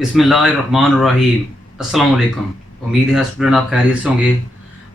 बिस्मिल्लाहिर्रहमानिर्रहीम। अस्सलाम वालेकुम। उम्मीद है स्टूडेंट आप खैरियत से होंगे।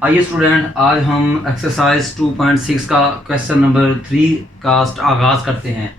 आइए स्टूडेंट, आज हम एक्सरसाइज 2.6 का क्वेश्चन नंबर 3 का आगाज़ करते हैं।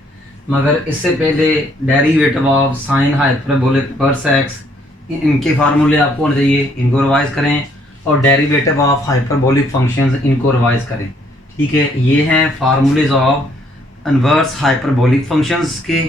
मगर इससे पहले derivative of sine hyperbolic plus x, इनके फार्मूले आपको होने चाहिए, इनको रिवाइज़ करें। और डेरिवेटिव ऑफ हाइपरबोलिक फंक्शंस, इनको रिवाइज़ करें। ठीक है, ये हैं फार्मूलेज ऑफ इन्वर्स हाइपरबोलिक फंक्शंस के,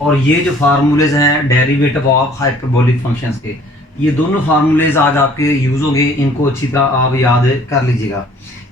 और ये जो फार्मूलेज हैं डेरिवेटिव ऑफ हाइपरबोलिक फंक्शंस के, ये दोनों फार्मूलेज आज आपके यूज़ होंगे। इनको अच्छी तरह आप याद कर लीजिएगा।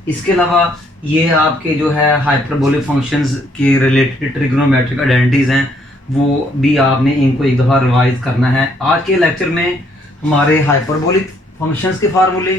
इसके अलावा ये आपके जो है हाइपरबोलिक फंक्शंस के रिलेटेड ट्रिग्नोमेट्रिक आइडेंटिटीज़ हैं, वो भी आपने इनको एक दफ़ा रिवाइज करना है। आज के लेक्चर में हमारे हाइपरबोलिक फंक्शंस के फार्मूले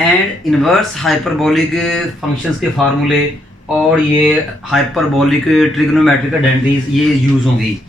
एंड इन्वर्स हाइपरबोलिक फंक्शंस के फार्मूले और ये हाइपरबोलिक ट्रिग्नोमेट्रिक आइडेंटिटीज ये यूज़ होंगी।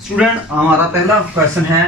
स्टूडेंट, हमारा पहला क्वेश्चन है,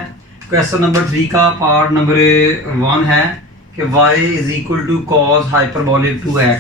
क्वेश्चन नंबर 3 का पार्ट नंबर 1 है कि y is equal to cos hyperbolic 2x,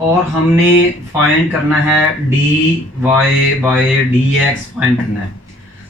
और हमने फाइंड करना है dy बाय dx फाइंड करना है।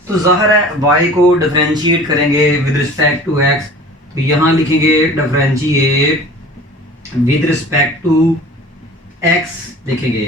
तो ज़ाहिर है y को डिफरेंशिएट करेंगे विद रिस्पेक्ट टू x, तो यहाँ लिखेंगे differentiate with respect to x लिखेंगे।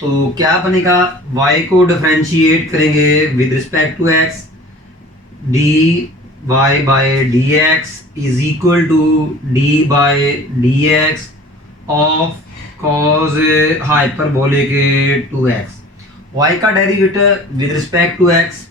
तो क्या बनेगा, y को डिफरेंशिएट करेंगे with respect to x, dy bye dx is equal to d by dx of cos hyperbolic 2x। y का derivative with respect to x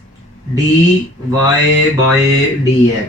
dy bye dx।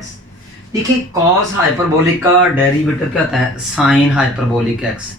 देखिए, cos hyperbolic का derivative क्या होता है, sine hyperbolic x।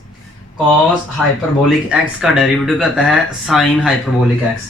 Cos hyperbolic x का derivative क्या होता है, साइन हाइपरबोलिक x।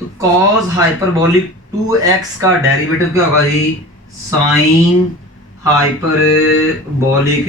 तो कॉस हाइपरबोलिक 2x का डेरिवेटिव क्या होगा जी, साइन हाइपरबोलिक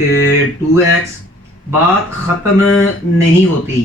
2x। बात ख़त्म नहीं होती,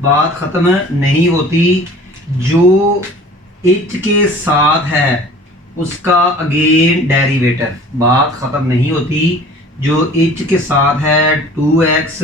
बात ख़त्म नहीं होती, जो h के साथ है उसका अगेन डेरिवेटिव, बात ख़त्म नहीं होती, जो h के साथ है 2x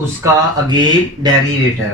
उसका अगेन डेरिवेटिव।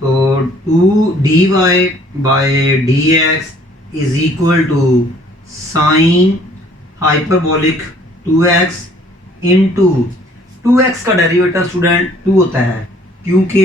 तो 2dy by dx is equal to sine hyperbolic 2x into 2x का डेरिवेटिव स्टूडेंट 2 होता है, क्योंकि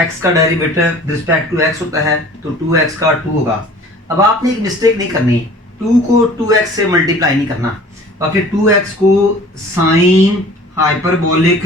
x का डेरिवेटिव रिस्पेक्ट टू x होता है, तो 2x का 2 होगा। अब आपने एक मिस्टेक नहीं करनी, 2 को 2x से मल्टीप्लाई नहीं करना, बाकी 2x को साइन हाइपरबोलिक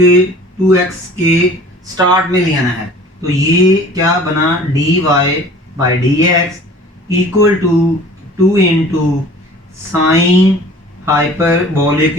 2x के स्टार्ट में ले आना है। तो ये क्या बना, dy bye dx equal to 2 into sine hyperbolic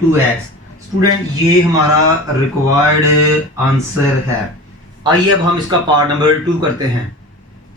2x। Student, ये हमारा रिक्वायर्ड आंसर है। आइए अब हम इसका पार्ट नंबर 2 करते हैं।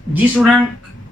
जी स्टूडेंट,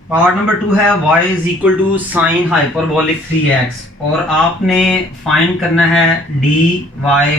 पार्ट नंबर 2 है y is equal to sine hyperbolic 3x, और आपने फाइंड करना है dy बाय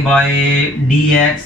dx,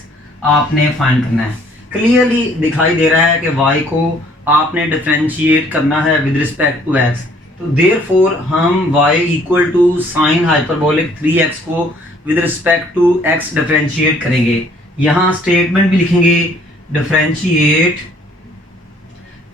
आपने फाइंड करना है। क्लियरली दिखाई दे रहा है कि y को आपने डिफरेंशिएट करना है विद रिस्पेक्ट टू x, तो देयरफॉर हम y equal to sine hyperbolic 3x को with respect to x differentiate करेंगे। यहाँ स्टेटमेंट भी लिखेंगे, differentiate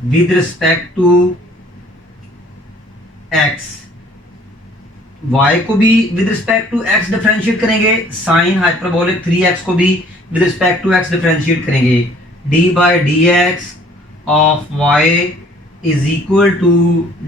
with respect to x, y को भी with respect to x differentiate करेंगे, साइन हाइपरबोलिक 3x को भी with respect to x differentiate करेंगे। d by dx of y is equal to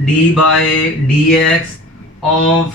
d by dx of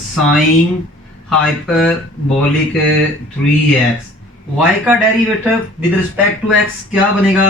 sine hyperbolic 3x। y का derivative with respect to x क्या बनेगा,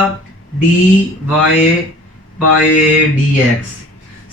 dy bye dx।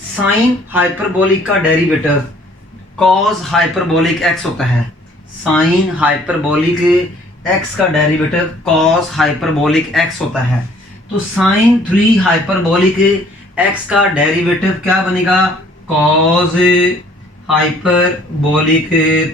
Sine hyperbolic का derivative cos hyperbolic x होता है, sine hyperbolic x का derivative cos hyperbolic x होता है। तो साइन 3 हाइपरबोलिक x का डेरिवेटिव क्या बनेगा, कॉस हाइपरबोलिक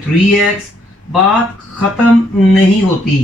3x। बात ख़त्म नहीं होती,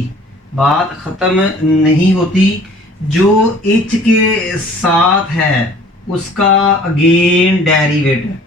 बात ख़त्म नहीं होती, जो h के साथ है उसका अगेन डेरिवेटिव,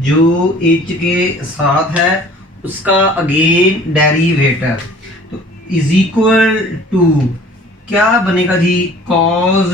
जो h के साथ है उसका अगेन डेरिवेटिव, तो इज इक्वल टू क्या बनेगा जी, cos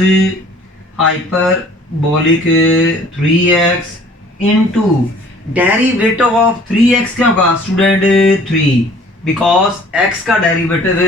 hyperbolic 3x into derivative of 3x क्या होगा स्टूडेंट 3, बिकॉज x का derivative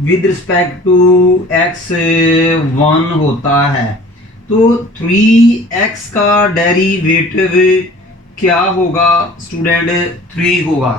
with respect to x 1 होता है, तो 3x का डेरिवेटिव क्या होगा स्टूडेंट 3 होगा।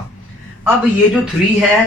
अब ये जो 3 है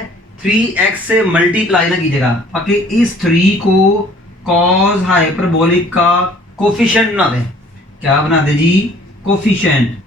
3x से मल्टीप्लाई ना कीजिएगा, ताकि इस 3 को कॉस हाइपरबोलिक का कोफिशिएंट बना दें। क्या बना दे जी कोफिशिएंट।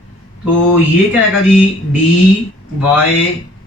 तो ये क्या आएगा जी d y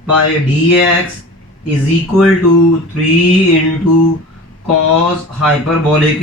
by d x is equal to 3 into cos hyperbolic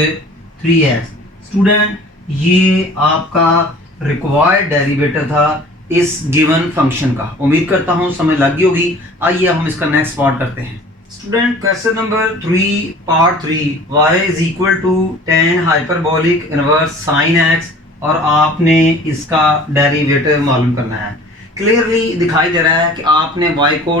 3x। Student ये आपका रिक्वायर्ड डेरिवेटिव था इस गिवन फंक्शन का। उम्मीद करता हूं समझ लग गई होगी। आइए हम इसका नेक्स्ट पार्ट करते हैं। Student question number 3 part 3, y is equal to tan hyperbolic inverse sin x, और आपने इसका डेरिवेटिव मालूम करना है। क्लियरली दिखाई दे रहा है कि आपने y को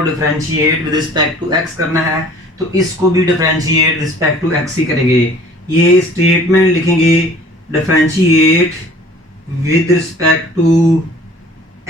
differentiate with respect to x करना है, तो इसको भी डिफरेंशिएट रिस्पेक्ट टू x ही करेंगे। ये स्टेटमेंट लिखेंगे differentiate with respect to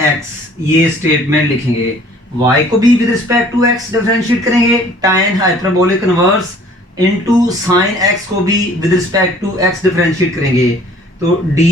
x, ये स्टेटमेंट लिखेंगे। y को भी with respect to x differentiate करेंगे, tan hyperbolic inverse into sin x को भी with respect to x differentiate करेंगे। तो d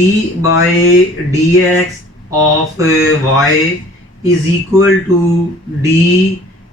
by d x of y is equal to d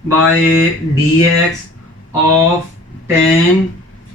by d x of tan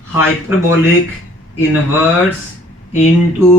hyperbolic inverse into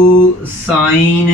sin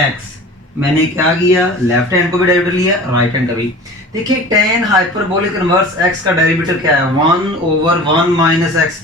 x। मैंने क्या किया left hand को भी derivative लिया, राइट हैंड का भी। देखिए tan हाइपरबोलिक इनवर्स x का डेरिवेटिव क्या है 1 ओवर 1 माइनस एक्स।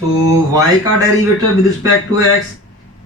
तो y का derivative with respect to x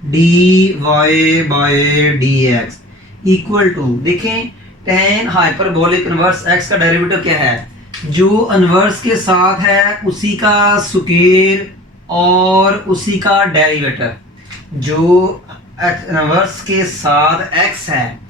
d y by d x equal to, देखें tan हाइपरबोलिक इनवर्स x का डेरिवेटिव क्या है, जो इनवर्स के साथ है उसी का स्क्वायर और उसी का डेरिवेटिव। जो इनवर्स के साथ x है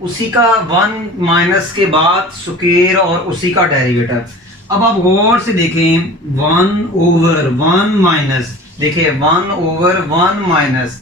उसी का 1 माइनस के बाद स्क्वायर और उसी का डेरिवेटिव। अब आप गौर से देखें 1 ओवर 1 माइनस, देखिए 1 ओवर 1 माइनस,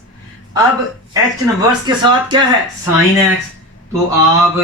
अब h इनवर्स के साथ क्या है sin x, तो आप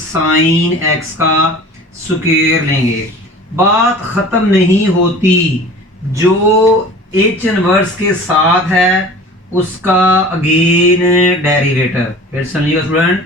sin x का स्क्वायर लेंगे। बात खत्म नहीं होती, जो h इनवर्स के साथ है उसका अगेन डेरिवेटिव। फिर समझिएगा स्टूडेंट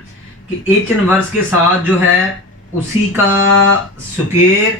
कि h इनवर्स के साथ जो है उसी का स्क्वायर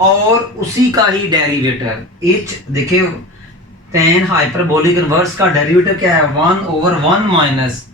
और उसी का ही डेरिवेटिव। h देखिए tan हाइपरबोलिक इनवर्स का डेरिवेटिव क्या है 1 ओवर 1 माइनस,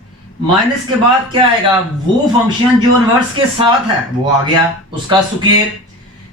माइनस के बाद क्या आएगा वो फंक्शन जो इनवर्स के साथ है वो आ गया उसका स्क्वायर,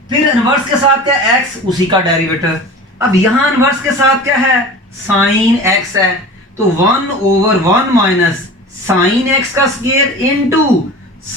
फिर इनवर्स के साथ क्या x उसी का डेरिवेटिव। अब यहाँ इनवर्स के साथ क्या है sin x है, तो 1 ओवर 1 माइनस sin x का स्क्वायर इनटू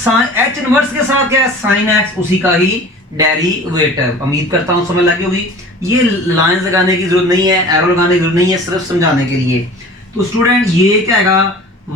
h इनवर्स के साथ क्या है sin x उसी का ही डेरिवेटिव। उम्मीद करता हूं समझ लगी होगी। ये लाइंस लगाने की जरूरत नहीं है, एरो लगाने की जरूरत नहीं है, सिर्फ समझाने के लिए। तो स्टूडेंट ये क्या आएगा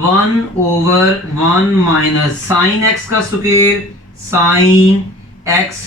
1 ओवर 1 माइनस sin x का square sin x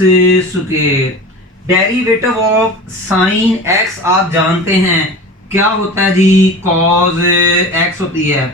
square, derivative of sin x आप जानते हैं क्या होता है जी cos x होती है।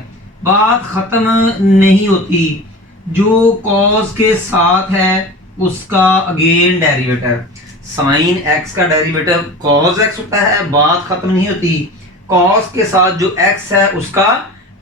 बात खत्म नहीं होती, जो cos के साथ है उसका अगेन डेरिवेटिव। sin x का डेरिवेटिव cos x होता है, बात खत्म नहीं होती, cos के साथ जो x है उसका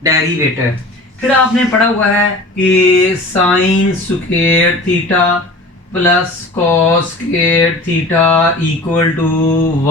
डेरिवेटिव। फिर आपने पढ़ा हुआ है कि sin square theta plus cos square theta equal to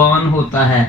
1 होता है,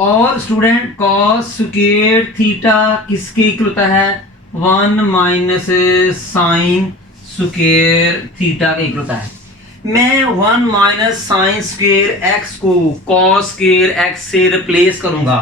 और स्टूडेंट cos स्क्वायर थीटा किसके इक्वल होता है 1 माइनस sin स्क्वायर थीटा का इक्वल होता है। मैं 1 माइनस साइन स्क्वायर x को cos स्क्वायर x से रिप्लेस करूंगा,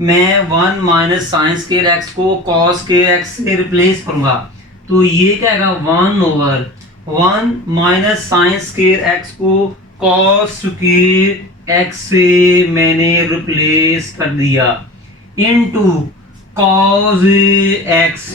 मैं 1 माइनस साइन स्क्वायर x को cos स्क्वायर x से रिप्लेस करूंगा, तो ये क्या आएगा 1 over 1 minus sine square x को cos स्क्वायर x से मैंने रिप्लेस कर दिया इनटू cos x,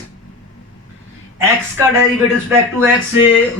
x का derivative respect to x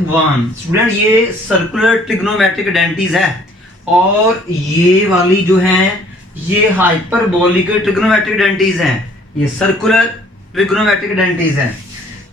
1। Student ये सर्कुलर ट्रिग्नोमेट्रिक आइडेंटिटीज है, और ये वाली जो है ये हाइपरबोलिक ट्रिग्नोमेट्रिक आइडेंटिटीज हैं, ये सर्कुलर ट्रिग्नोमेट्रिक आइडेंटिटीज हैं।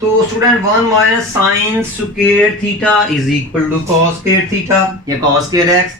तो student 1 minus sine square theta is equal to cos square theta या कॉस स्क्वायर एक्स,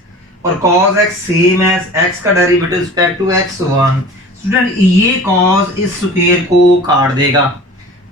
और cos x same as x का derivative respect to x1। Student ये कॉस इस square को काट देगा,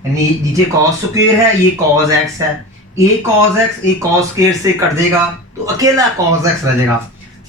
यानी नीचे कॉस स्क्वायर है, ये कॉस एक्स है, एक कॉस एक्स एक कॉस स्क्वायर से कट देगा तो अकेला कॉस एक्स रह जाएगा।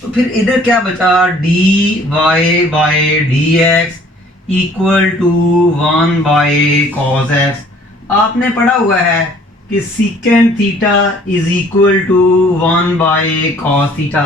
तो फिर इधर क्या बचा, d y by d x equal to 1 by cos x. आपने पढ़ा हुआ है कि secant theta is equal to 1 by cos theta,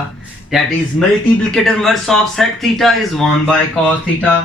that is multiplicative inverse of sec theta is 1 by cos theta.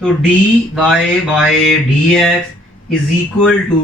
तो d y by d x is equal to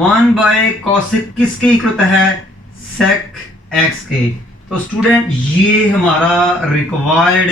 1 by cosec किसके equal होता है, सेक x के। तो student ये हमारा required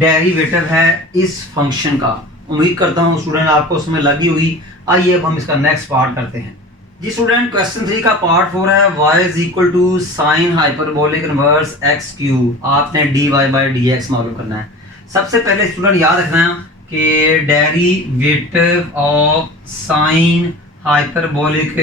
derivative है इस फंक्शन का। उम्मीद करता हूँ स्टूडेंट आपको समझ लगी होगी। आइए अब हम इसका नेक्स्ट पार्ट करते हैं। जी स्टूडेंट क्वेश्चन 3 का पार्ट 4 है y is equal to sine hyperbolic inverse x cube. आपने d y by d x मालूम करना है। सबसे पहले स्टूडेंट याद रखना है कि derivative of sine hyperbolic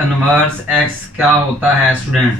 inverse x क्या होता है स्टूडेंट,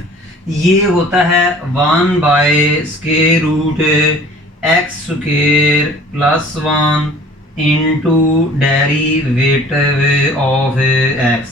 ये होता है 1 by square root x square plus 1 into derivative of x.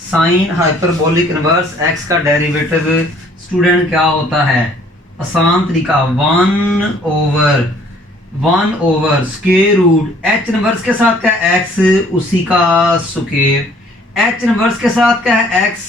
Sine hyperbolic inverse x का डेरिवेटिव स्टूडेंट क्या होता है, आसान तरीका 1 over square root H inverse के साथ क्या है एक्स उसी का स्क्वायर, एच इनवर्स के साथ क्या है एक्स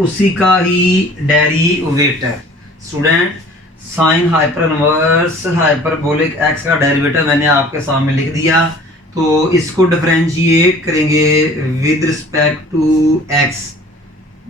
उसी का ही derivative. Student sine hyper inverse hyperbolic x का डेरिवेटिव मैंने आपके सामने लिख दिया, तो इसको डिफरेंशिएट करेंगे with respect to x,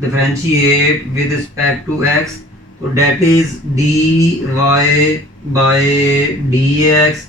differentiate with respect to x, तो that is d y by d x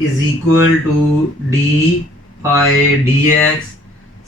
is equal to d by d x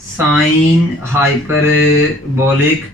sine hyperbolic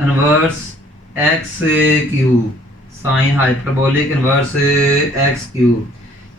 inverse x cube, sine hyperbolic inverse x cube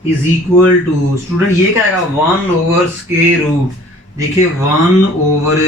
is equal to student ये क्या आएगा 1 over square root, देखिए 1 over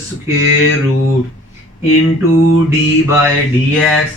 square root into d by d x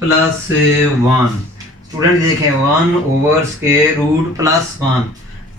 plus 1। Student देखें 1 over square root plus 1।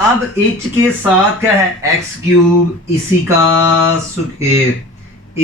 अब h के साथ क्या है एक्स क्यूब इसी का स्क्वायर,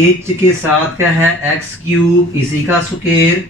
h के साथ क्या है एक्स क्यूब इसी का स्क्वायर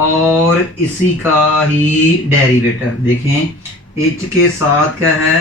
और इसी का ही डेरिवेटिव। देखें h के साथ क्या है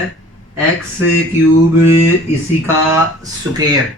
एक्स क्यूब इसी का स्क्वायर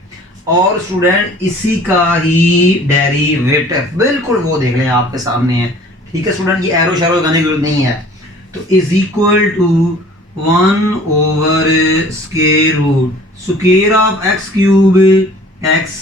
और स्टूडेंट इसी का ही डेरिवेटिव, बिल्कुल वो देख लें आपके सामने है। ठीक है स्टूडेंट, ये एरो शैरो लगाने की जरूरत नहीं है। तो is equal to 1 over square root square of x cube x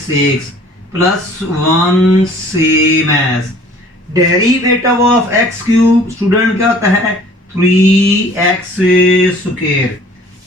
6 प्लस 1 same as derivative of x cube. Student क्या होता है 3x square,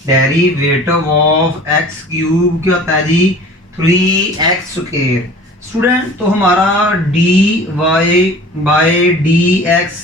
derivative of x cube क्या होता है जी 3x स्क्वायर। स्टूडेंट तो हमारा d y by d x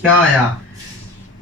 क्या आया,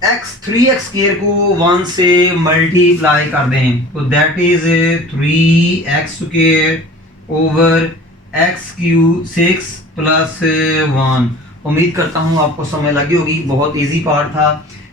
x 3x स्क्वायर को 1 से मल्टीप्लाई कर दें तो that is 3x square over x cube 6 प्लस 1। उम्मीद करता हूँ आपको समझ लगी होगी। बहुत इजी पार्ट था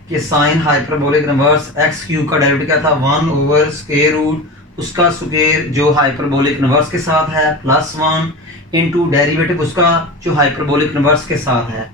कि sign hyperbolic inverse x cube का डेरिवेटिव क्या था 1 ओवर स्क्वायर रूट उसका स्क्वायर जो हाइपरबोलिक इनवर्स के साथ है प्लस 1 इंटू डेरिवेटिव उसका जो हाइपरबोलिक इनवर्स के साथ है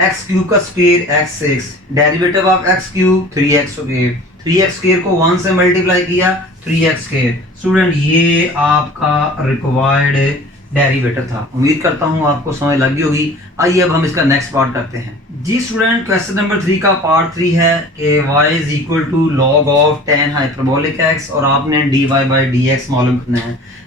एक्स क्यूब का square x 6, derivative of x cube 3x square, 3x square को 1 से मल्टीप्लाई किया 3x स्क्वायर। स्टूडेंट ये आपका रिक्वायर्ड डेरिवेटिव था। उम्मीद करता हूँ आपको समझ लगी होगी। आइए अब हम इसका नेक्स्ट पार्ट करते हैं। जी स्टूडेंट क्वेश्चन नंबर 3 का पार्ट 3 है कि y is equal to log of tan hyperbolic x और आपने dy बाई डी एक्स मालूम करना है।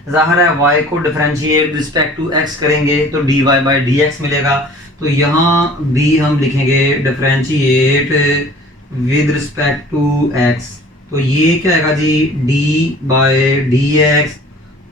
जाहिर है y को डिफरेंशिएट रिस्पेक्ट टू x करेंगे तो dy बाई डी एक्स मिलेगा, तो यहाँ भी हम लिखेंगे differentiate with respect to x, तो ये क्या आएगा जी d by d x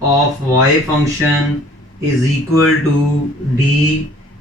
of y function is equal to d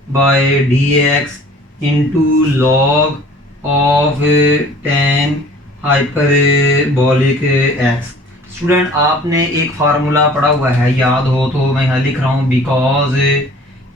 by dx into log of tan hyperbolic x। Student आपने एक फार्मूला पढ़ा हुआ है, याद हो तो मैं यहाँ लिख रहा हूँ, बिकॉज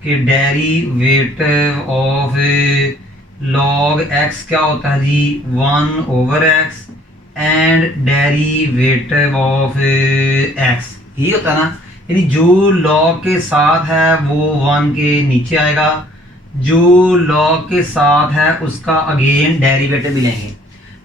कि डेरिवेटिव ऑफ लॉग एक्स क्या होता है जी, 1/x and derivative of x, यही होता है ना। यानी जो लॉग के साथ है वो 1 के नीचे आएगा, जो लॉग के साथ है उसका अगेन डेरिवेटिव भी लेंगे।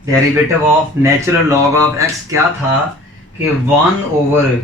Derivative of natural log of x क्या था कि 1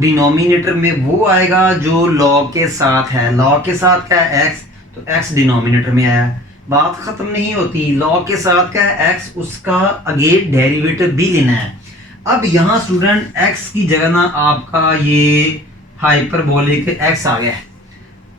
डिनोमिनेटर में वो आएगा जो लॉग के साथ है। लॉग के साथ क्या है एक्स, तो एक्स डिनोमिनेटर में आया। बात खत्म नहीं होती, लॉग के साथ क्या है एक्स, उसका अगेन डेरिवेटिव भी लेना है। अब यहाँ स्टूडेंट एक्स की जगह ना आपका ये हाइपरबोलिक एक्स आ गया है।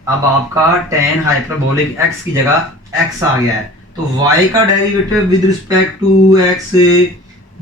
अब आपका tan हाइपरबोलिक x की जगह x आ गया है, तो y का derivative with respect to x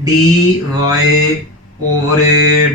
dy over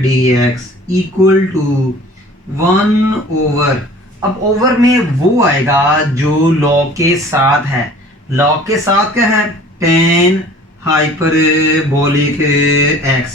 dx equal to 1/, अब ओवर में वो आएगा जो लॉग के साथ है। लॉग के साथ क्या है, tan हाइपरबोलिक x,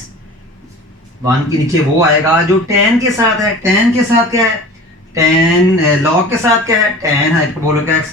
1 के नीचे वो आएगा जो tan के साथ है। tan के साथ क्या है, tan लॉग के साथ क्या है, tan हाइपरबोलिक x।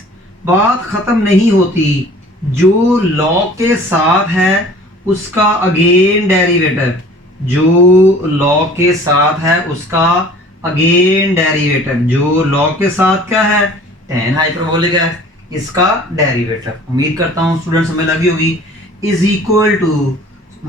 बात खत्म नहीं होती, जो लॉग के साथ है उसका अगेन डेरिवेटिव, जो लॉग के साथ है उसका अगेन डेरिवेटिव, जो लॉग के साथ क्या है, tan हाइपरबोलिक x, इसका डेरिवेटिव। उम्मीद करता हूँ स्टूडेंट समझ लगी होगी। इज इक्वल टू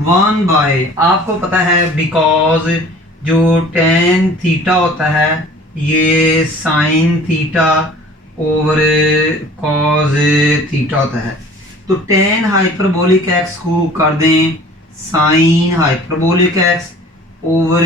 1/, आपको पता है बिकॉज जो tan थीटा होता है ये sin theta over cos theta होता है, तो tan हाइपरबोलिक x को कर दें sin hyperbolic x over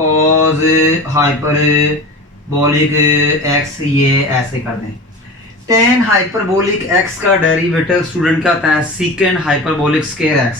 cos hyperbolic x, ये ऐसे कर दें। tan हाइपरबोलिक x का डेरिवेटिव स्टूडेंट क्या होता है, सीकेंड hyperbolic square x।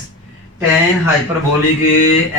tan hyperbolic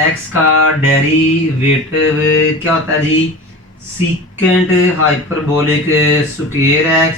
x का डेरिवेटिव क्या होता है जी, सीकेंड हाइपरबोलिक स्क्वायर x।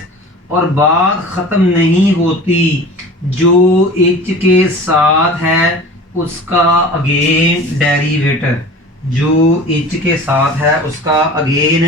और बात खत्म नहीं होती, जो h के साथ है उसका अगेन डेरिवेटिव, जो h के साथ है उसका अगेन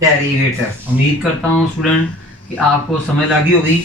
डेरिवेटिव। उम्मीद करता हूँ स्टूडेंट कि आपको समझ लगी होगी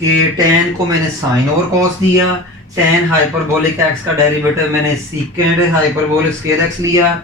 कि tan को मैंने साइन ओवर कॉस दिया, tan हाइपरबोलिक x का डेरिवेटिव मैंने सीकेंड हाइपरबोलिक स्क्वायर x लिया,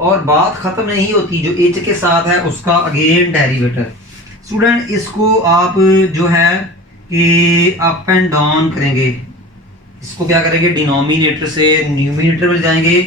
और बात खत्म नहीं होती, जो h के साथ है उसका अगेन डेरिवेटिव। स्टूडेंट इसको आप जो है कि अप एंड डाउन करेंगे, इसको क्या करेंगे, डिनोमिनेटर से न्यूमिनेटर में जाएंगे,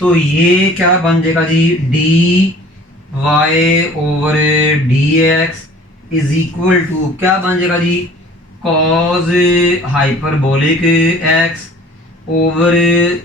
तो ये क्या बन जाएगा जी, dy over dx is equal to क्या बन जाएगा जी, cos hyperbolic x over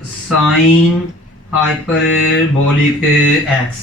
sine hyperbolic x।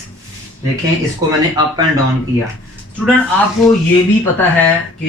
देखें इसको मैंने अप एंड डाउन किया। स्टूडेंट आपको ये भी पता है कि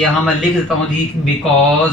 यहाँ मैं लिख देता हूँ जी, because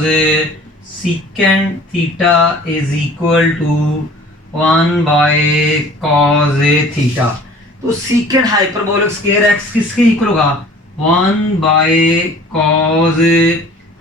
secant theta is equal to 1/cos theta, तो सीकेंड हाइपरबोलिक स्क्वायर x किसके इक्वल होगा, 1/cos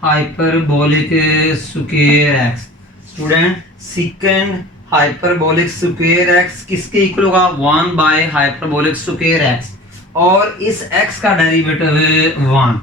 hyperbolic square x। Student secant hyperbolic square x किसके इक्वल होगा, 1/हाइपरबोलिक स्क्वायर x, और इस x का डेरिवेटिव 1।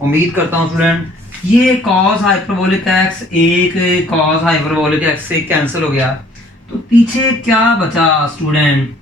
उम्मीद करता हूँ स्टूडेंट ये cos हाइपरबोलिक x एक cos हाइपरबोलिक x से कैंसिल हो गया, तो पीछे क्या बचा student,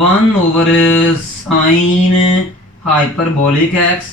1/sin hyperbolic x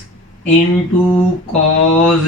into cos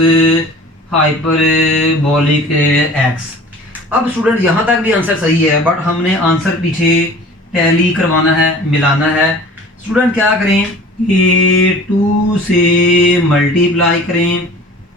hyperbolic x। अब स्टूडेंट यहाँ तक भी आंसर सही है, बट हमने आंसर पीछे टैली करवाना है, मिलाना है। स्टूडेंट क्या करें कि 2 से मल्टीप्लाई करें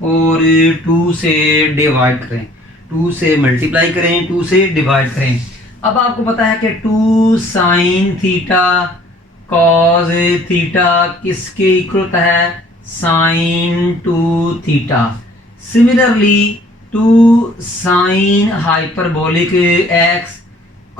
और 2 से डिवाइड करें, 2 से मल्टीप्लाई करें, 2 से डिवाइड करें। अब आपको पता है कि 2 sin थीटा cos थीटा किसके इक्वल होता है, sin 2 theta. Similarly 2 sin hyperbolic x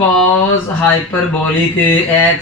cos hyperbolic x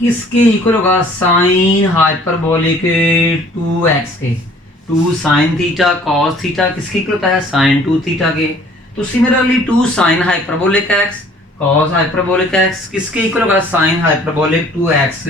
किसके इक्वल होगा, sin हाइपरबोलिक 2x के। 2 sin थीटा cos थीटा किसके इक्वल होता है, sin 2 थीटा के। तो similarly 2 sin hyperbolic x cos hyperbolic x किसके इक्वल होगा, साइन हाइपरबोलिक 2x।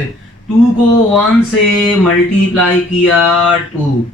2 को 1 से मल्टीप्लाई किया 2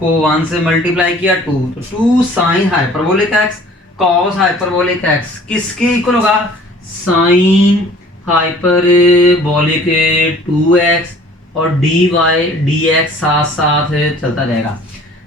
को 1 से मल्टीप्लाई किया 2, तो 2 sine hyperbolic x cos hyperbolic x किसके इक्वल होगा, साइन हाइपरबोलिक 2x और dy dx साथ साथ चलता जाएगा।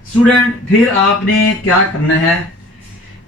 स्टूडेंट फिर आपने क्या करना है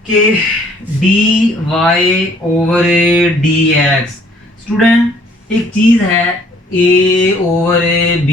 कि dy ओवर dx, स्टूडेंट एक चीज है a ओवर b,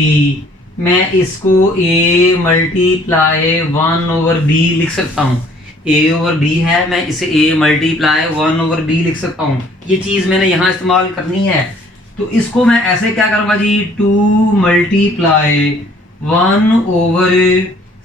मैं इसको a मल्टीप्लाई 1 ओवर b लिख सकता हूँ। a ओवर b है, मैं इसे a मल्टीप्लाई 1 ओवर b लिख सकता हूँ। ये चीज मैंने यहाँ इस्तेमाल करनी है, तो इसको मैं ऐसे क्या करूँगा जी, 2 multiply 1 over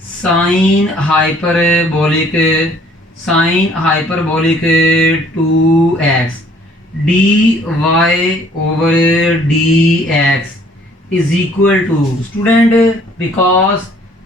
sine hyperbolic 2x dy over dx is equal to, student because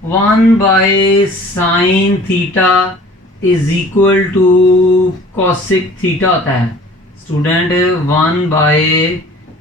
1 by sine theta is equal to cosec theta होता है। स्टूडेंट 1 बाय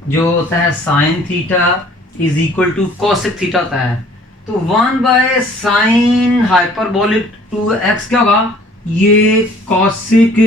जो होता है sine theta is equal to cosec theta होता है, तो 1 बाय साइन हाइपरबोलिक 2x क्या होगा, ये कॉसिक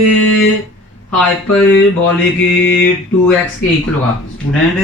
हाइपरबोलिक 2x के इक्वल होगा। स्टूडेंट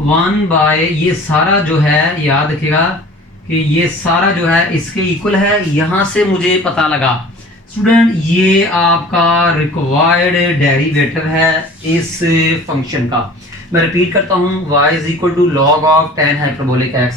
1 बाय ये सारा जो है याद रखिएगा कि ये सारा जो है इसके इक्वल है, यहाँ से मुझे पता लगा स्टूडेंट ये आपका रिक्वायर्ड डेरिवेटिव है इस फंक्शन का। मैं रिपीट करता हूँ, y is equal to log of tan hyperbolic x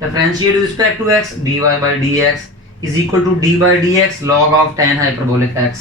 differentiate with respect to x dy bye dx is equal to d by dx log of tan hyperbolic x।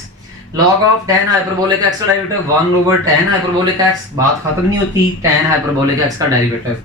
log of tan hyperbolic x का derivative 1 over tan hyperbolic x, बात खत्म नहीं होती, tan hyperbolic x का derivative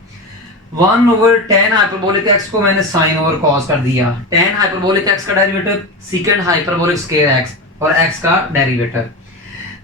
1 over tan hyperbolic x को मैंने sin over cos कर दिया, tan हाइपरबोलिक x का derivative secant hyperbolic square x और x का डेरिवेटिव,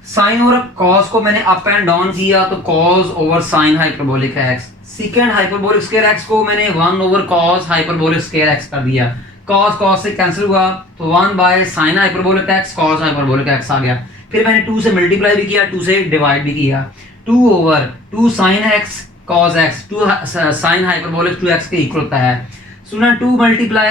sin ओवर cos को मैंने अप एंड डाउन किया तो cos over sin hyperbolic x, secant hyperbolic square x को मैंने 1 over cos hyperbolic square x कर दिया, cos से कैंसिल हुआ तो 1 by sin hyperbolic x cos hyperbolic x आ गया। फिर मैंने 2 से मल्टीप्लाई भी किया, 2 से डिवाइड भी किया, 2 over 2 sin x cos x 2 sin hyperbolic 2x के इक्वल होता है। सुना 2 multiply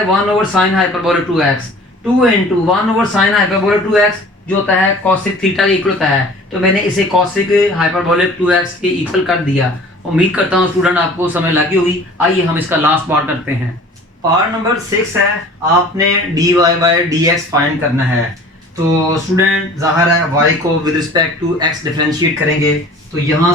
1 over sin hyperbolic 2x 2 into 1 over sin hyperbolic 2x जो होता है cosec थीटा के इक्वल होता है, तो मैंने इसे cosec हाइपरबोलिक 2x के इक्वल कर दिया। उम्मीद करता हूँ स्टूडेंट आपको समझ लगी होगी। आइए हम इसका लास्ट पार्ट करते हैं। पार्ट नंबर 6 है, आपने dy बाय dx फाइंड करना है। तो स्टूडेंट ज़ाहिर है y को with respect to x differentiate करेंगे, तो यहाँ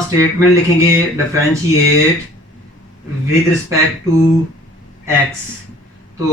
स्टेटमेंट लिखेंगे differentiate with respect to x, तो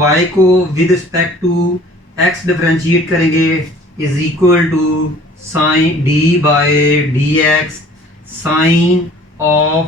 y को with respect to x differentiate करेंगे is equal to sine d by dx sine of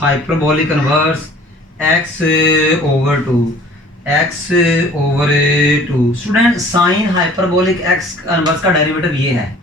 hyperbolic inverse x over 2 student sine hyperbolic x inverse का derivative ये है,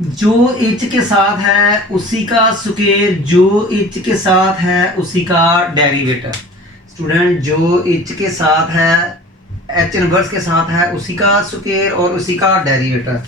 जो h के साथ है उसी का स्क्वायर, जो h के साथ है उसी का डेरिवेटिव। स्टूडेंट जो h के साथ है h इनवर्स के साथ है उसी का स्क्वायर और उसी का डेरिवेटिव।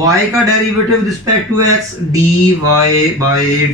y का derivative with respect to x dy bye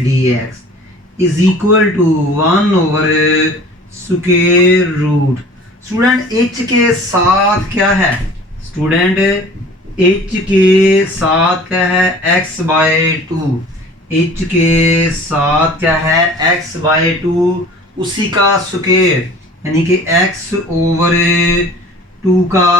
dx is equal to 1 over square root. Student h के साथ क्या है, स्टूडेंट h के साथ क्या है x बाय 2, h के साथ क्या है x बाय 2 उसी का स्क्वायर यानी कि x ओवर 2 का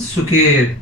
स्क्वायर,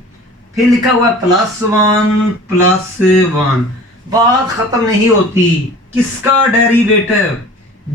फिर लिखा हुआ +1 बात खत्म नहीं होती, किसका डेरिवेटिव,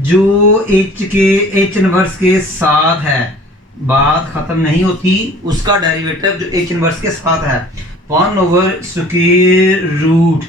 जो h इनवर्स के साथ है, बात खत्म नहीं होती, उसका डेरिवेटिव जो h इनवर्स के साथ है 1 ओवर स्क्वायर रूट,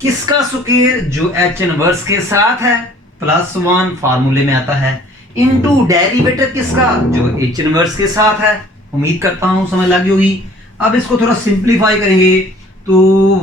किसका स्क्वायर, जो h इनवर्स के साथ है +1 फार्मूले में आता है, इनटू डेरिवेटिव किसका, जो h इनवर्स के साथ है। उम्मीद करता हूं समझ लगी होगी। अब इसको थोड़ा सिंप्लीफाई करेंगे तो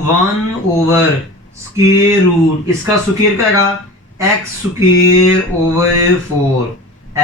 1 ओवर स्क्वायर रूट, इसका स्क्वायर क्या होगा x square over 4,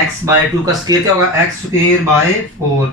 x by 2 का स्क्वायर क्या होगा x square by 4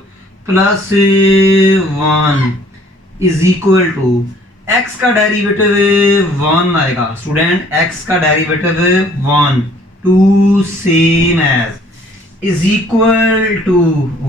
+1 is equal to x का डेरिवेटिव 1 आएगा स्टूडेंट, x का derivative 1 2 same as is equal to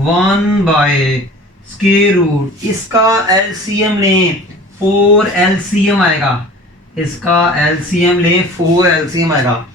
1 by square root, इसका एलसीएम लें 4 एलसीएम आएगा, इसका एलसीएम लें 4 एलसीएम आएगा।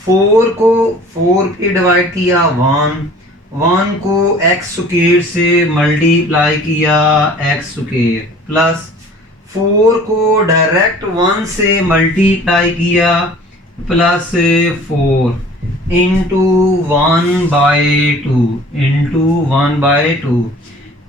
4 को 4 पे डिवाइड किया 1 को एक्स स्क्वायर से मल्टीप्लाई किया एक्स स्क्वायर प्लस 4 को डायरेक्ट 1 से मल्टीप्लाई किया plus 4 into 1/2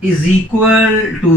is equal to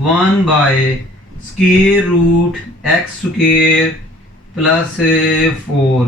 1 by square root x square plus 4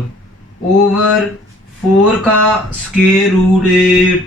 over 4 का स्क्वायर रूट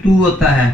2 होता है,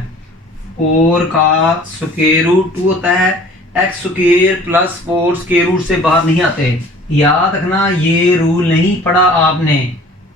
4 का स्क्वायर रूट 2 होता है, x square plus 4 square root से बाहर नहीं आते। याद रखना ये रूल नहीं पढ़ा आपने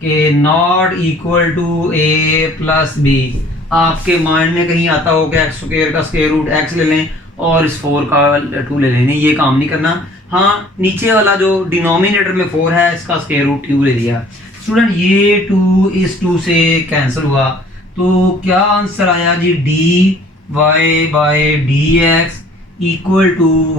कि not equal to a plus b, आपके माइंड में कहीं आता हो कि एक्स स्क्वायर का स्क्वायर रूट एक्स ले लें और इस 4 का 2 ले लें, नहीं ये काम नहीं करना। हाँ नीचे वाला जो डिनोमिनेटर में 4 है इसका स्क्वायर रूट 2 ले लिया। स्टूडेंट ये 2 इस 2 से कैंसिल हुआ तो क्या आंसर आया जी, d y by d x equal to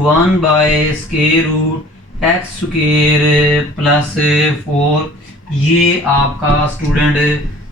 1 by square root x square plus 4। ये आपका स्टूडेंट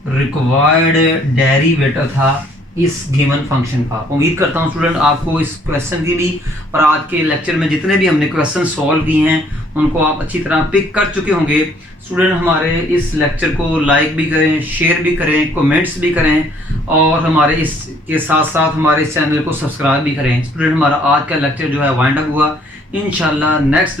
रिक्वायर्ड डेरिवेटिव था इस गिवन फंक्शन का। उम्मीद करता हूँ स्टूडेंट आपको इस क्वेश्चन की भी और आज के लेक्चर में जितने भी हमने क्वेश्चन सॉल्व किए हैं उनको आप अच्छी तरह पिक कर चुके होंगे। स्टूडेंट हमारे इस लेक्चर को लाइक भी करें, शेयर भी करें, कमेंट्स भी करें और हमारे इसके साथ साथ हमारे इस चैनल को सब्सक्राइब भी करें। स्टूडेंट हमारा आज का लेक्चर जो है वाइंड अप हुआ। इंशाल्लाह नेक्स्ट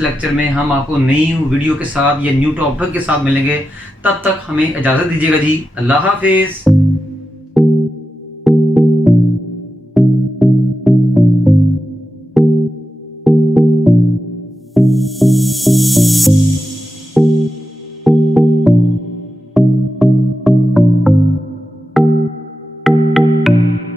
लेक्चर में हम आपको नई वीडियो के साथ या न्यू टॉपिक के साथ मिलेंगे। तब तक हमें इजाज़त दीजिएगा जी, अल्लाह हाफिज़।